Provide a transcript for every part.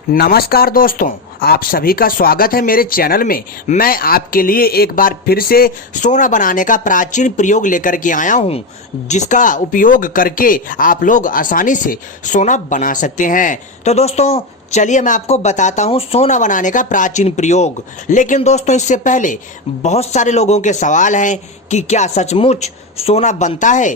नमस्कार दोस्तों, आप सभी का स्वागत है मेरे चैनल में। मैं आपके लिए एक बार फिर से सोना बनाने का प्राचीन प्रयोग लेकर के आया हूं, जिसका उपयोग करके आप लोग आसानी से सोना बना सकते हैं। तो दोस्तों चलिए मैं आपको बताता हूं सोना बनाने का प्राचीन प्रयोग। लेकिन दोस्तों इससे पहले बहुत सारे लोगों के सवाल हैं कि क्या सचमुच सोना बनता है।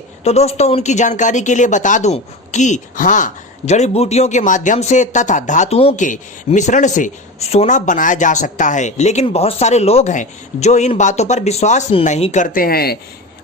तो दोस्तों उनकी जानकारी के लिए बता दूं कि हाँ, जड़ी बूटियों के माध्यम से तथा धातुओं के मिश्रण से सोना बनाया जा सकता है। लेकिन बहुत सारे लोग हैं जो इन बातों पर विश्वास नहीं करते हैं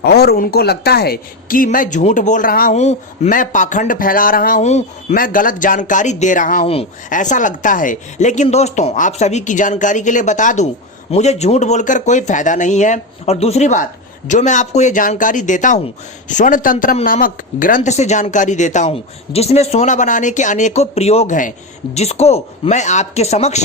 और उनको लगता है कि मैं झूठ बोल रहा हूँ, मैं पाखंड फैला रहा हूँ, मैं गलत जानकारी दे रहा हूँ, ऐसा लगता है। लेकिन दोस्तों आप सभी की जानकारी के लिए बता दूँ, मुझे झूठ बोलकर कोई फायदा नहीं है। और दूसरी बात, जो मैं आपको ये जानकारी देता हूँ स्वर्ण तंत्रम नामक ग्रंथ से जानकारी देता हूँ, जिसमें सोना बनाने के अनेकों प्रयोग हैं, जिसको मैं आपके समक्ष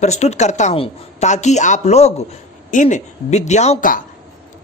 प्रस्तुत करता हूँ ताकि आप लोग इन विद्याओं का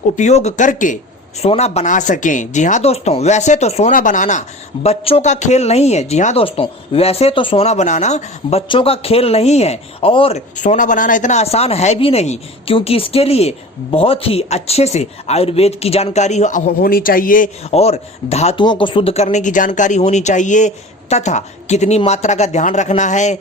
उपयोग करके सोना बना सकें। जी हाँ दोस्तों, वैसे तो सोना बनाना बच्चों का खेल नहीं है। जी हाँ दोस्तों, वैसे तो सोना बनाना बच्चों का खेल नहीं है और सोना बनाना इतना आसान है भी नहीं, क्योंकि इसके लिए बहुत ही अच्छे से आयुर्वेद की जानकारी होनी चाहिए और धातुओं को शुद्ध करने की जानकारी होनी चाहिए तथा कितनी मात्रा का ध्यान रखना है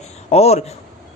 और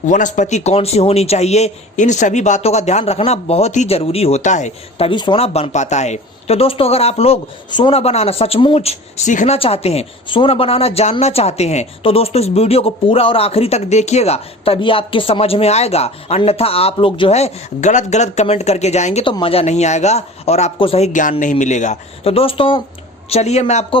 वनस्पति कौन सी होनी चाहिए, इन सभी बातों का ध्यान रखना बहुत ही ज़रूरी होता है, तभी सोना बन पाता है। तो दोस्तों अगर आप लोग सोना बनाना सचमुच सीखना चाहते हैं, सोना बनाना जानना चाहते हैं, तो दोस्तों इस वीडियो को पूरा और आखिरी तक देखिएगा, तभी आपके समझ में आएगा। अन्यथा आप लोग जो है गलत गलत कमेंट करके जाएंगे तो मज़ा नहीं आएगा और आपको सही ज्ञान नहीं मिलेगा। तो दोस्तों चलिए मैं आपको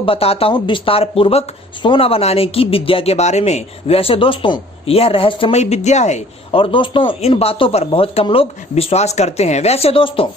बताता हूँ विस्तार पूर्वक सोना बनाने की विद्या के बारे में। वैसे दोस्तों यह रहस्यमयी विद्या है और दोस्तों इन बातों पर बहुत कम लोग विश्वास करते हैं। वैसे दोस्तों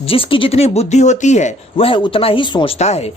जिसकी जितनी बुद्धि होती है वह उतना ही सोचता है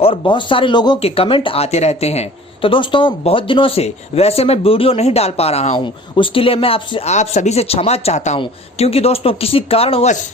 और बहुत सारे लोगों के कमेंट आते रहते हैं। तो दोस्तों बहुत दिनों से वैसे मैं वीडियो नहीं डाल पा रहा हूँ, उसके लिए मैं आप सभी से क्षमा चाहता हूँ, क्योंकि दोस्तों किसी कारणवश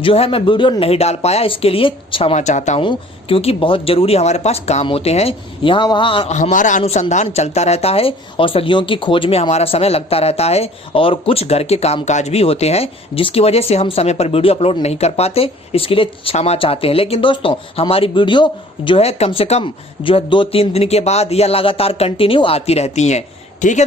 जो है मैं वीडियो नहीं डाल पाया, इसके लिए क्षमा चाहता हूँ, क्योंकि बहुत ज़रूरी हमारे पास काम होते हैं। यहाँ वहाँ हमारा अनुसंधान चलता रहता है, औषधियों की खोज में हमारा समय लगता रहता है और कुछ घर के कामकाज भी होते हैं, जिसकी वजह से हम समय पर वीडियो अपलोड नहीं कर पाते, इसके लिए क्षमा चाहते हैं। लेकिन दोस्तों हमारी वीडियो जो है कम से कम जो है 2-3 दिन के बाद या लगातार कंटिन्यू आती रहती हैं। ठीक है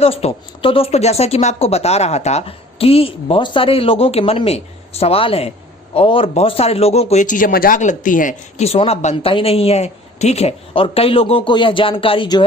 दोस्तों। तो दोस्तों जैसा कि मैं आपको बता रहा था कि बहुत सारे लोगों के मन में सवाल हैं और बहुत सारे लोगों को ये चीज़ें मजाक लगती हैं कि सोना बनता ही नहीं है। ठीक है, और कई लोगों को यह जानकारी जो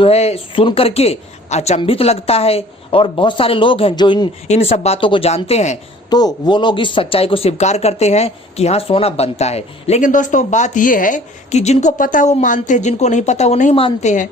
है सुन करके अचंभित लगता है और बहुत सारे लोग हैं जो इन सब बातों को जानते हैं, तो वो लोग इस सच्चाई को स्वीकार करते हैं कि हाँ सोना बनता है। लेकिन दोस्तों बात ये है कि जिनको पता है वो मानते हैं, जिनको नहीं पता वो नहीं मानते हैं।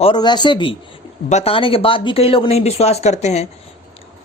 और वैसे भी बताने के बाद भी कई लोग नहीं विश्वास करते हैं,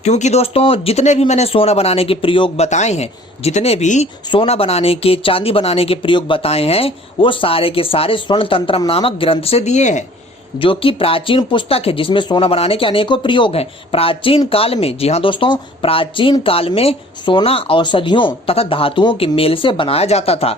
क्योंकि दोस्तों जितने भी मैंने सोना बनाने के प्रयोग बताए हैं, जितने भी सोना बनाने के, चांदी बनाने के प्रयोग बताए हैं, वो सारे के सारे स्वर्ण तंत्रम नामक ग्रंथ से दिए हैं, जो कि प्राचीन पुस्तक है जिसमें सोना बनाने के अनेकों प्रयोग हैं। प्राचीन काल में, जी हाँ दोस्तों, प्राचीन काल में सोना औषधियों तथा धातुओं के मेल से बनाया जाता था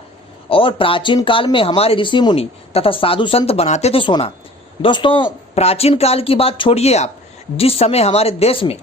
और प्राचीन काल में हमारे ऋषि मुनि तथा साधु संत बनाते थे सोना। दोस्तों प्राचीन काल की बात छोड़िए आप, जिस समय हमारे देश में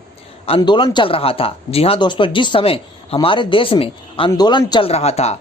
आंदोलन चल रहा था, जी हाँ दोस्तों, जिस समय हमारे देश में आंदोलन चल रहा था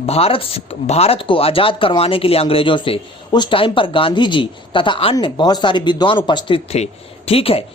भारत को आज़ाद करवाने के लिए अंग्रेजों से, उस टाइम पर गांधी जी तथा अन्य बहुत सारे विद्वान उपस्थित थे। ठीक है,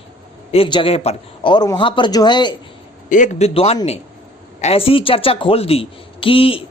एक जगह पर, और वहाँ पर जो है एक विद्वान ने ऐसी चर्चा खोल दी कि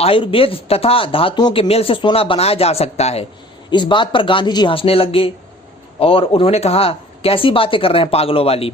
आयुर्वेद तथा धातुओं के मेल से सोना बनाया जा सकता है। इस बात पर गांधी जी हंसने लग गए और उन्होंने कहा कैसी बातें कर रहे हैं पागलों वाली,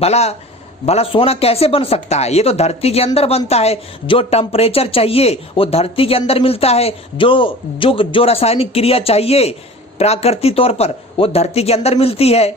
भला सोना कैसे बन सकता है, ये तो धरती के अंदर बनता है। जो टेम्परेचर चाहिए वो धरती के अंदर मिलता है, जो रासायनिक क्रिया चाहिए प्राकृतिक तौर पर वो धरती के अंदर मिलती है।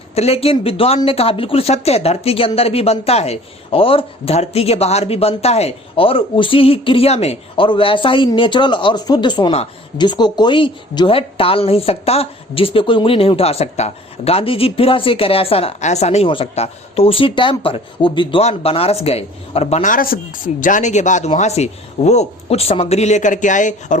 तो लेकिन विद्वान ने कहा बिल्कुल सत्य है, धरती के अंदर भी बनता है और धरती के बाहर भी बनता है, और उसी ही क्रिया में और वैसा ही नेचुरल और शुद्ध सोना जिसको कोई जो है टाल नहीं सकता, जिस पे कोई उंगली नहीं उठा सकता। गांधी जी फिर से कह रहे ऐसा नहीं हो सकता। तो उसी टाइम पर वो विद्वान बनारस गए और बनारस जाने के बाद वहाँ से वो कुछ सामग्री लेकर के आए और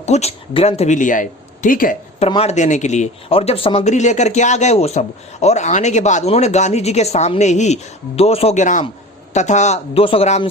कुछ ग्रंथ भी ले आए। ठीक है, प्रमाण देने के लिए। और जब सामग्री लेकर के आ गए वो सब, और आने के बाद उन्होंने गांधी जी के सामने ही 200 ग्राम तथा 200 ग्राम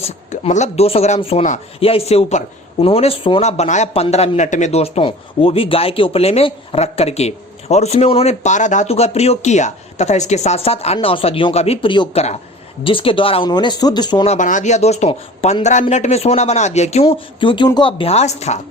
मतलब 200 ग्राम सोना या इससे ऊपर उन्होंने सोना बनाया 15 मिनट में दोस्तों, वो भी गाय के उपले में रख करके। और उसमें उन्होंने पारा धातु का प्रयोग किया तथा इसके साथ साथ अन्य औषधियों का भी प्रयोग करा, जिसके द्वारा उन्होंने शुद्ध सोना बना दिया दोस्तों। 15 मिनट में सोना बना दिया। क्यों? क्योंकि उनको अभ्यास था।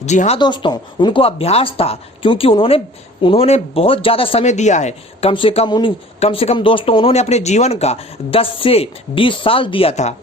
जी हाँ दोस्तों, उनको अभ्यास था, क्योंकि उन्होंने बहुत ज़्यादा समय दिया है। कम से कम दोस्तों उन्होंने अपने जीवन का 10 से 20 साल दिया था,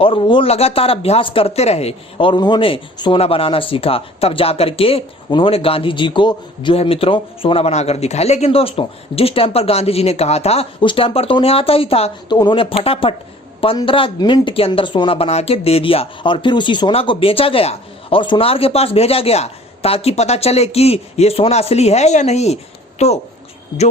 और वो लगातार अभ्यास करते रहे और उन्होंने सोना बनाना सीखा। तब जाकर के उन्होंने गांधी जी को जो है मित्रों सोना बनाकर दिखाया। लेकिन दोस्तों जिस टाइम पर गांधी जी ने कहा था उस टाइम पर तो उन्हें आता ही था, तो उन्होंने फटाफट 15 मिनट के अंदर सोना बना के दे दिया, और फिर उसी सोना को बेचा गया और सुनार के पास भेजा गया, ताकि पता चले कि ये सोना असली है या नहीं। तो जो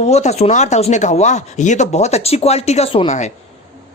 वो था सुनार था, उसने कहा वाह ये तो बहुत अच्छी क्वालिटी का सोना है।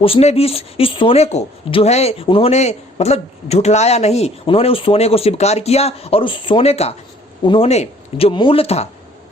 उसने भी इस सोने को जो है उन्होंने मतलब झुठलाया नहीं, उन्होंने उस सोने को स्वीकार किया, और उस सोने का उन्होंने जो मूल्य था,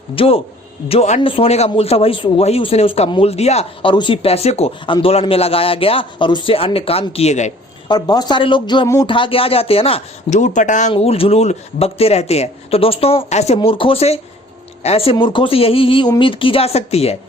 जो अन्य सोने का मूल्य था, वही उसने उसका मूल्य दिया, और उसी पैसे को आंदोलन में लगाया गया और उससे अन्य काम किए गए। और बहुत सारे लोग जो है मुंह उठा के आ जाते हैं ना, जो उठ पटांग ऊल झुलूल बकते रहते हैं। तो दोस्तों ऐसे मूर्खों से यही ही उम्मीद की जा सकती है।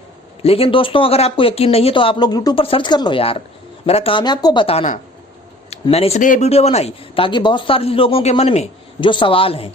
लेकिन दोस्तों अगर आपको यकीन नहीं है तो आप लोग यूट्यूब पर सर्च कर लो यार, मेरा काम है आपको बताना। मैंने इसलिए ये वीडियो बनाई ताकि बहुत सारे लोगों के मन में जो सवाल हैं,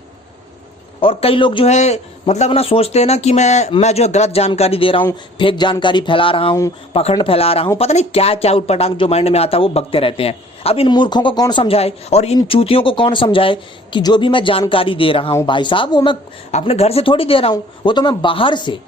और कई लोग जो है मतलब ना सोचते हैं ना कि मैं जो है गलत जानकारी दे रहा हूँ, फेक जानकारी फैला रहा हूँ, पखंड फैला रहा हूँ, पता नहीं क्या क्या उटपटांग जो माइंड में आता है वो बकते रहते हैं। अब इन मूर्खों को कौन समझाए और इन चूतियों को कौन समझाए कि जो भी मैं जानकारी दे रहा हूँ भाई साहब, वो मैं अपने घर से थोड़ी दे रहा हूँ, वो तो मैं बाहर से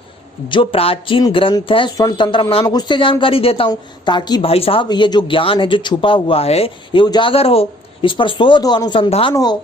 जो प्राचीन ग्रंथ है स्वर्ण तंत्रम नामक उससे जानकारी देता हूँ, ताकि भाई साहब ये जो ज्ञान है जो छुपा हुआ है ये उजागर हो, इस पर शोध हो, अनुसंधान हो।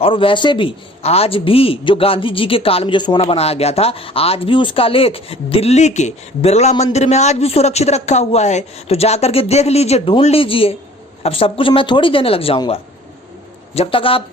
और वैसे भी आज भी जो गांधी जी के काल में जो सोना बनाया गया था, आज भी उसका लेख दिल्ली के बिरला मंदिर में आज भी सुरक्षित रखा हुआ है। तो जाकर के देख लीजिए, ढूंढ लीजिए। अब सब कुछ मैं थोड़ी देने लग जाऊंगा। जब तक आप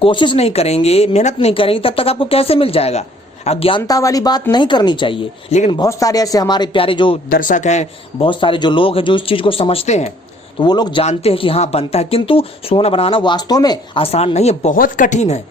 कोशिश नहीं करेंगे, मेहनत नहीं करेंगे, तब तक आपको कैसे मिल जाएगा। अज्ञानता वाली बात नहीं करनी चाहिए। लेकिन बहुत सारे ऐसे हमारे प्यारे जो दर्शक हैं, बहुत सारे जो लोग हैं जो इस चीज़ को समझते हैं, तो वो लोग जानते हैं कि हाँ बनता है, किंतु सोना बनाना वास्तव में आसान नहीं है, बहुत कठिन है।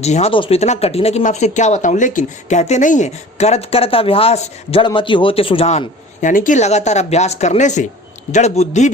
जी हाँ दोस्तों, इतना कठिन है कि मैं आपसे क्या बताऊं। लेकिन कहते नहीं है करत करत अभ्यास जड़ मति होते सुजान, यानी कि लगातार अभ्यास करने से जड़ बुद्धि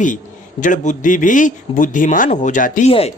भी बुद्धिमान हो जाती है।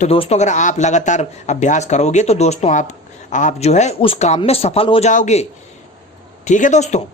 तो दोस्तों अगर आप लगातार अभ्यास करोगे तो दोस्तों आप जो है उस काम में सफल हो जाओगे। ठीक है दोस्तों।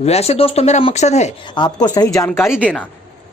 वैसे दोस्तों मेरा मकसद है आपको सही जानकारी देना,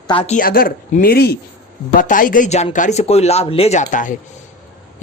ताकि अगर मेरी बताई गई जानकारी से कोई लाभ ले जाता है,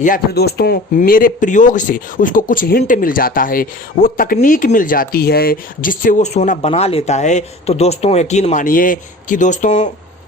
या फिर दोस्तों मेरे प्रयोग से उसको कुछ हिंट मिल जाता है, वो तकनीक मिल जाती है जिससे वो सोना बना लेता है, तो दोस्तों यकीन मानिए कि दोस्तों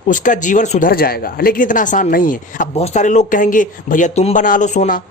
उसका जीवन सुधर जाएगा। लेकिन इतना आसान नहीं है। अब बहुत सारे लोग कहेंगे भैया तुम बना लो सोना,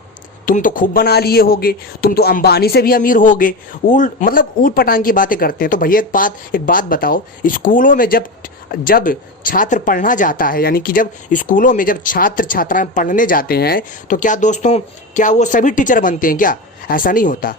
तुम तो खूब बना लिए होगे, तुम तो अंबानी से भी अमीर होगे, ऊट पटांग की बातें करते हैं। तो भैया एक बात बताओ, स्कूलों में जब छात्र पढ़ना जाता है, यानी कि जब स्कूलों में जब छात्र छात्राएं पढ़ने जाते हैं, तो क्या दोस्तों क्या वो सभी टीचर बनते हैं क्या? ऐसा नहीं होता।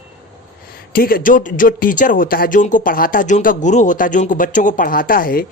ठीक है, जो टीचर होता है, जो उनको पढ़ाता है, जो उनका गुरु होता है, जो उनको बच्चों को पढ़ाता है,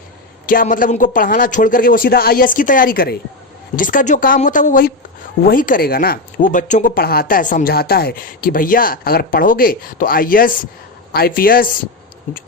क्या मतलब उनको पढ़ाना छोड़ करके वो सीधा IAS की तैयारी करे? जिसका जो काम होता है वो वही करेगा ना। वो बच्चों को पढ़ाता है, समझाता है कि भैया अगर पढ़ोगे तो IAS IPS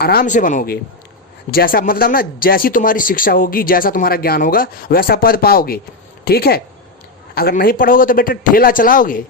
आराम से बनोगे। जैसा मतलब ना जैसी तुम्हारी शिक्षा होगी, जैसा तुम्हारा ज्ञान होगा, वैसा पद पाओगे। ठीक है, अगर नहीं पढ़ोगे तो बेटा ठेला चलाओगे,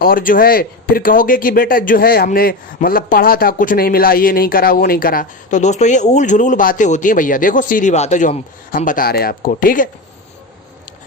और जो है फिर कहोगे कि बेटा जो है हमने मतलब पढ़ा था, कुछ नहीं मिला, ये नहीं करा, वो नहीं करा। तो दोस्तों ये ऊल झुलूल बातें होती हैं भैया। देखो सीधी बात है जो हम बता रहे हैं आपको। ठीक है,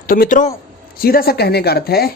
तो मित्रों सीधा सा कहने का अर्थ है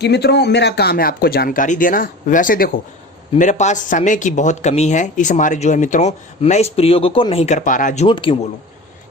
कि मित्रों मेरा काम है आपको जानकारी देना। वैसे देखो मेरे पास समय की बहुत कमी है, इस हमारे जो है मित्रों मैं इस प्रयोग को नहीं कर पा रहा। झूठ क्यों बोलूं?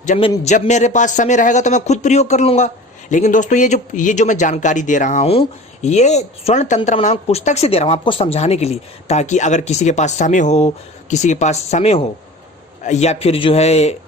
जब मेरे पास समय रहेगा तो मैं खुद प्रयोग कर लूँगा। लेकिन दोस्तों ये जो मैं जानकारी दे रहा हूँ, ये स्वर्ण तंत्र नामक पुस्तक से दे रहा हूँ आपको समझाने के लिए, ताकि अगर किसी के पास समय हो या फिर जो है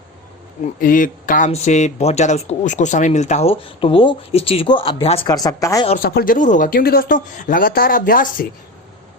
ये काम से बहुत ज़्यादा उसको समय मिलता हो, तो वो इस चीज़ को अभ्यास कर सकता है और सफल ज़रूर होगा। क्योंकि दोस्तों लगातार अभ्यास से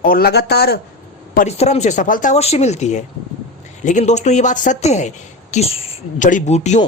और लगातार परिश्रम से सफलता अवश्य मिलती है। लेकिन दोस्तों ये बात सत्य है कि जड़ी बूटियों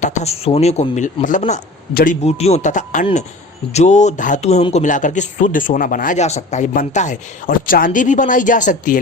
तथा सोने को मतलब ना जड़ी बूटियों तथा अन्य जो धातु है उनको मिलाकर के शुद्ध सोना बनाया जा सकता है, बनता है, और चांदी भी बनाई जा सकती है।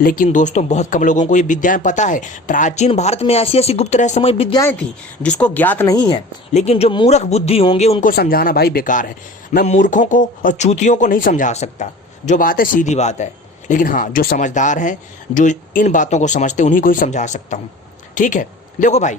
लेकिन दोस्तों बहुत कम लोगों को ये विद्याएं पता है। प्राचीन भारत में ऐसी ऐसी गुप्त रहस्यमय विद्याएं थी जिसको ज्ञात नहीं है, लेकिन जो मूर्ख बुद्धि होंगे उनको समझाना भाई बेकार है। मैं मूर्खों को और चूतियों को नहीं समझा सकता, जो बात है सीधी बात है। लेकिन हाँ, जो समझदार हैं, जो इन बातों को समझते उन्हीं को ही समझा सकता हूँ। ठीक है, देखो भाई,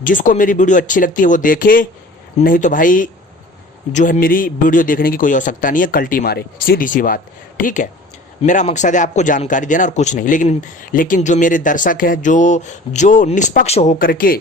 जिसको मेरी वीडियो अच्छी लगती है वो देखे, नहीं तो भाई जो है मेरी वीडियो देखने की कोई आवश्यकता नहीं है, कल्टी मारे, सीधी सी बात। ठीक है, मेरा मकसद है आपको जानकारी देना और कुछ नहीं। लेकिन जो मेरे दर्शक हैं, जो निष्पक्ष होकर के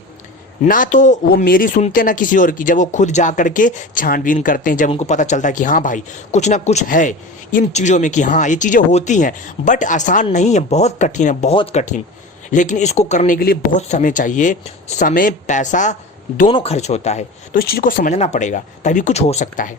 ना तो वो मेरी सुनते ना किसी और की, जब वो खुद जा करके छानबीन करते हैं, जब उनको पता चलता है कि हाँ भाई कुछ ना कुछ है इन चीज़ों में, कि हाँ ये चीज़ें होती हैं, बट आसान नहीं है, बहुत कठिन है, बहुत कठिन। लेकिन इसको करने के लिए बहुत समय चाहिए, समय पैसा दोनों खर्च होता है। तो इस चीज़ को समझना पड़ेगा, तभी कुछ हो सकता है।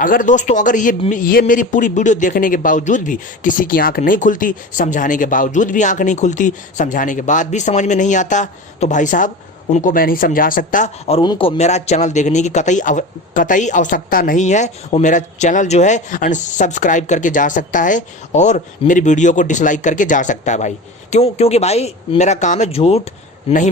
अगर दोस्तों अगर ये मेरी पूरी वीडियो देखने के बावजूद भी किसी की आंख नहीं खुलती, समझाने के बावजूद भी आंख नहीं खुलती, समझाने के बाद भी समझ में नहीं आता, तो भाई साहब उनको मैं नहीं समझा सकता, और उनको मेरा चैनल देखने की कतई आवश्यकता नहीं है। वो मेरा चैनल जो है अनसब्सक्राइब करके जा सकता है और मेरी वीडियो को डिसलाइक करके जा सकता है भाई। क्योंकि भाई मेरा काम है झूठ नहीं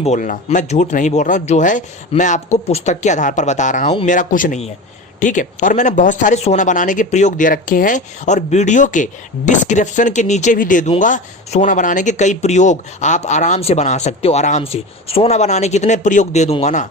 बोलना। मैं झूठ नहीं बोल रहा हूँ, जो है मैं आपको पुस्तक के आधार पर बता रहा हूँ, मेरा कुछ नहीं है। ठीक है, और मैंने बहुत सारे सोना बनाने के प्रयोग दे रखे हैं, और वीडियो के डिस्क्रिप्शन के नीचे भी दे दूंगा सोना बनाने के कई प्रयोग, आप आराम से बना सकते हो। आराम से सोना बनाने के इतने प्रयोग दे दूंगा ना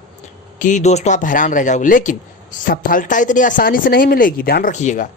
कि दोस्तों आप हैरान रह जाओगे। लेकिन सफलता इतनी आसानी से नहीं मिलेगी, ध्यान रखिएगा।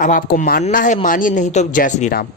अब आपको मानना है मानिए, नहीं तो जय श्री राम,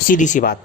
सीधी सी बात।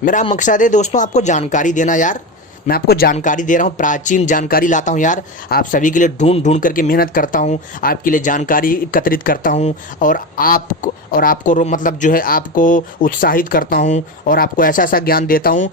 मेरा मकसद है दोस्तों आपको जानकारी देना यार। मैं आपको जानकारी दे रहा हूँ, प्राचीन जानकारी लाता हूँ यार, आप सभी के लिए ढूंढ करके मेहनत करता हूँ, आपके लिए जानकारी एकत्रित करता हूँ, और आपको मतलब जो है आपको उत्साहित करता हूँ, और आपको ऐसा ऐसा ज्ञान देता हूँ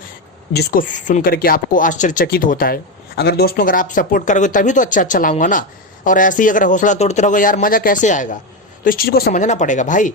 जिसको सुन करके आपको आश्चर्यचकित होता है। अगर दोस्तों अगर आप सपोर्ट करोगे तभी तो अच्छा लाऊंगा ना, और ऐसे ही अगर हौसला तोड़ते रहोगे यार मज़ा कैसे आएगा। तो इस चीज़ को समझना पड़ेगा भाई।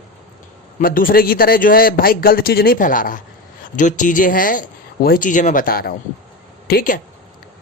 मैं दूसरे की तरह जो है भाई गलत चीज़ नहीं फैला रहा, जो चीज़ें हैं वही चीज़ें मैं बता रहा हूँ। ठीक है,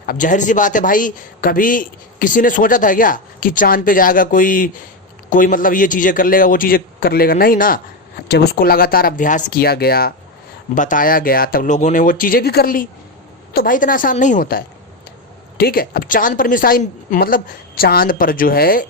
अब जाहिर सी बात है भाई, कभी किसी ने सोचा था क्या कि चांद पे जाएगा कोई मतलब ये चीज़ें कर लेगा, वो चीज़ें कर लेगा? नहीं ना। जब उसको लगातार अभ्यास किया गया, बताया गया, तब लोगों ने वो चीज़ें भी कर ली। तो भाई इतना आसान नहीं होता है। ठीक है, अब चांद पर मिसाइल मतलब चांद पर जो है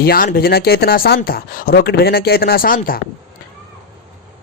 यान भेजना क्या इतना आसान था? रॉकेट भेजना क्या इतना आसान था?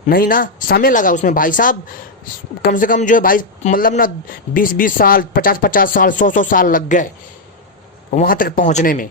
नहीं ना, समय लगा उसमें भाई साहब, कम से कम जो है भाई मतलब ना 20-20 साल, 50-50 साल, 100-100 साल लग गए वहाँ तक पहुँचने में।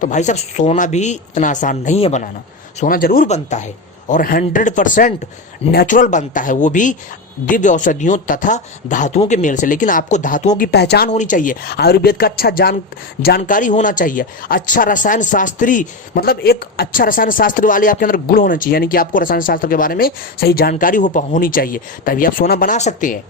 तो भाई साहब सोना भी इतना आसान नहीं है बनाना। सोना जरूर बनता है और 100% नेचुरल बनता है, वो भी दिव्य औषधियों तथा धातुओं के मेल से। लेकिन आपको धातुओं की पहचान होनी चाहिए, आयुर्वेद का अच्छा जानकारी होना चाहिए, अच्छा रसायन शास्त्री मतलब एक अच्छा रसायन शास्त्र वाले आपके अंदर गुण होना चाहिए, यानी कि आपको रसायन शास्त्र के बारे में सही जानकारी होनी चाहिए, तभी आप सोना बना सकते हैं।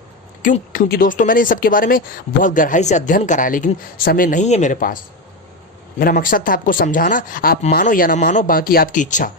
क्योंकि दोस्तों मैंने इन सब के बारे में बहुत गहराई से अध्ययन करा है, लेकिन समय नहीं है मेरे पास। मेरा मकसद था आपको समझाना, आप मानो या ना मानो बाकी आपकी इच्छा।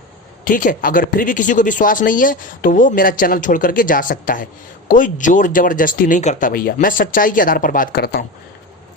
ठीक है, अगर फिर भी किसी को विश्वास नहीं है तो वो मेरा चैनल छोड़ करके जा सकता है। कोई जोर जबरदस्ती नहीं करता भैया, मैं सच्चाई के आधार पर बात करता हूँ।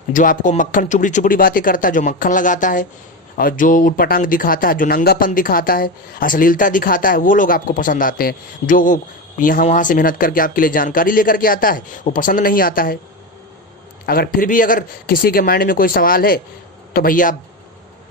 जो आपको मक्खन चुपड़ी बातें करता है, जो मक्खन लगाता है और जो उटपटांग दिखाता है, जो नंगापन दिखाता है, अश्लीलता दिखाता है, वो लोग आपको पसंद आते हैं। जो यहाँ वहाँ से मेहनत करके आपके लिए जानकारी लेकर के आता है वो पसंद नहीं आता है। फिर भी अगर किसी के माइंड में कोई सवाल है तो भैया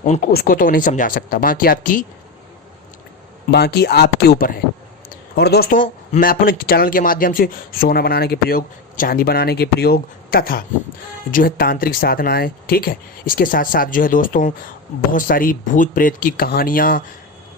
उसको तो नहीं समझा सकता, बाकी आपके ऊपर है। और दोस्तों मैं अपने चैनल के माध्यम से सोना बनाने के प्रयोग, चांदी बनाने के प्रयोग तथा जो है तांत्रिक साधनाएं, ठीक है, इसके साथ साथ जो है दोस्तों बहुत सारी भूत प्रेत की कहानियाँ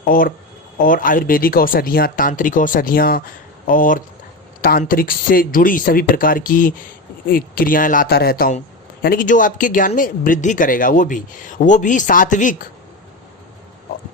और आयुर्वेदिक औषधियाँ, तांत्रिक औषधियाँ और तांत्रिक से जुड़ी सभी प्रकार की क्रियाएं लाता रहता हूँ, यानी कि जो आपके ज्ञान में वृद्धि करेगा, वो भी सात्विक,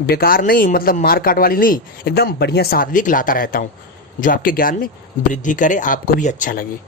बेकार नहीं, मतलब मार काट वाली नहीं, एकदम बढ़िया सात्विक लाता रहता हूँ जो आपके ज्ञान में वृद्धि करे, आपको भी अच्छा लगे।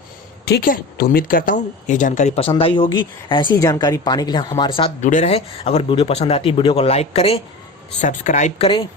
ठीक है, तो उम्मीद करता हूँ ये जानकारी पसंद आई होगी। ऐसी ही जानकारी पाने के लिए हमारे साथ जुड़े रहें। अगर वीडियो पसंद आती है वीडियो को लाइक करें, सब्सक्राइब करें,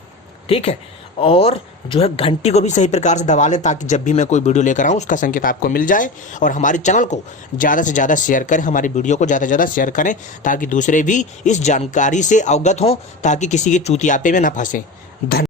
ठीक है, और जो है घंटी को भी सही प्रकार से दबा लें, ताकि जब भी मैं कोई वीडियो लेकर आऊँ उसका संकेत आपको मिल जाए। और हमारे चैनल को ज़्यादा से ज़्यादा शेयर करें, हमारी वीडियो को ज़्यादा से ज़्यादा शेयर करें, ताकि दूसरे भी इस जानकारी से अवगत हों, ताकि किसी के चूतियापे में ना फंसें। धन्यवाद।